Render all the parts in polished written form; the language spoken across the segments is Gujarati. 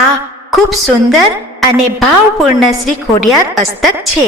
આ ખૂબ સુંદર અને ભાવપૂર્ણ શ્રી ખોડિયાર અષ્ટક છે.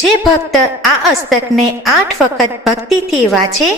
જે ભક્ત આ અષ્ટકને 8 વખત ભક્તિથી વાંચે,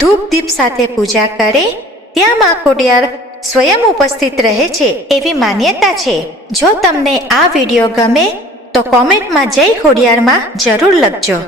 ધૂપ દીપ સાથે પૂજા કરે, ત્યાં માં ખોડિયાર સ્વયં ઉપસ્થિત રહે છે એવી માન્યતા છે. જો તમને આ વિડીયો ગમે તો કોમેન્ટમાં જય ખોડિયારમાં જરૂર લખજો.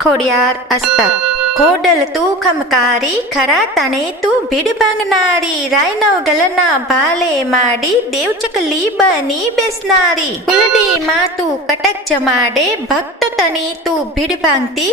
ખોડિયાર અષ્ટક. ખોડલ તું ખમકારી, ખરા તને તું ભીડ ભાંગનારી, રાયનવ ગલના ભાલે માડી, દેવચકલી બની બેસનારી, કુલડી માં તું કટક જમાડે, ભક્ત તની તું ભીડ ભાંગતી,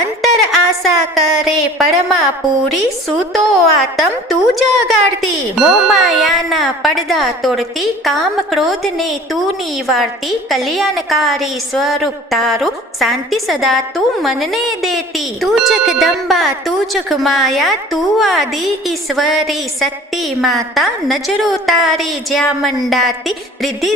અંતર આશા કરે પરમા પૂરી, સૂતો આતમ તું જગાડતી, મોમાયાના પડદા તોડતી, કામ ક્રોધ ને તું નિવારતી, કલ્યાણકારી સ્વરૂપ તારું, શાંતિ સદા તું મનને દેતી, તું જગદંબા તું જગમાયા, તું આદિ ઈશ્વરી શક્તિ માતા, નજરો તારી જ્યાં મંડાતી, રિદ્ધિ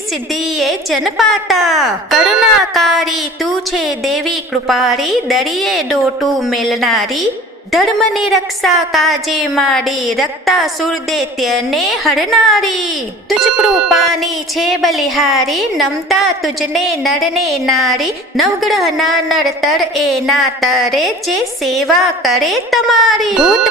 સિદ્ધિ એ જનપાતા, કરુણાકારી તું છે દેવી કૃપારી, દરિયે ડોટું મેલનારી, ધર્મની રક્ષા કાજે માંડી, રક્તાસુર દૈત્યને હરનારી, તુજ કૃપાની છે બલિહારી, નમતા તુજને નરને નારી, નવગ્રહના નરતર એના તરે, જે સેવા કરે તમારી, ભૂત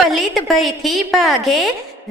પલિત ભયથી ભાગે,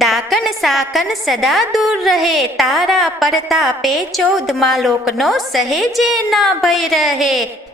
ડાકન સાકન સદા દૂર રહે, તારા પરતાપે 14મા લોકનો સહેજે ના ભય રહે.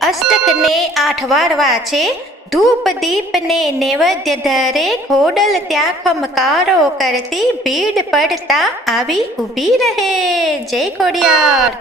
અષ્ટકને 8 વાર વાંચે, ધૂપ દીપ ને નૈવેદ્ય ધરે, ખોડલ ત્યાં ખમકારો કરતી, ભીડ પડતા આવી ઊભી રહે. જય ખોડિયાર.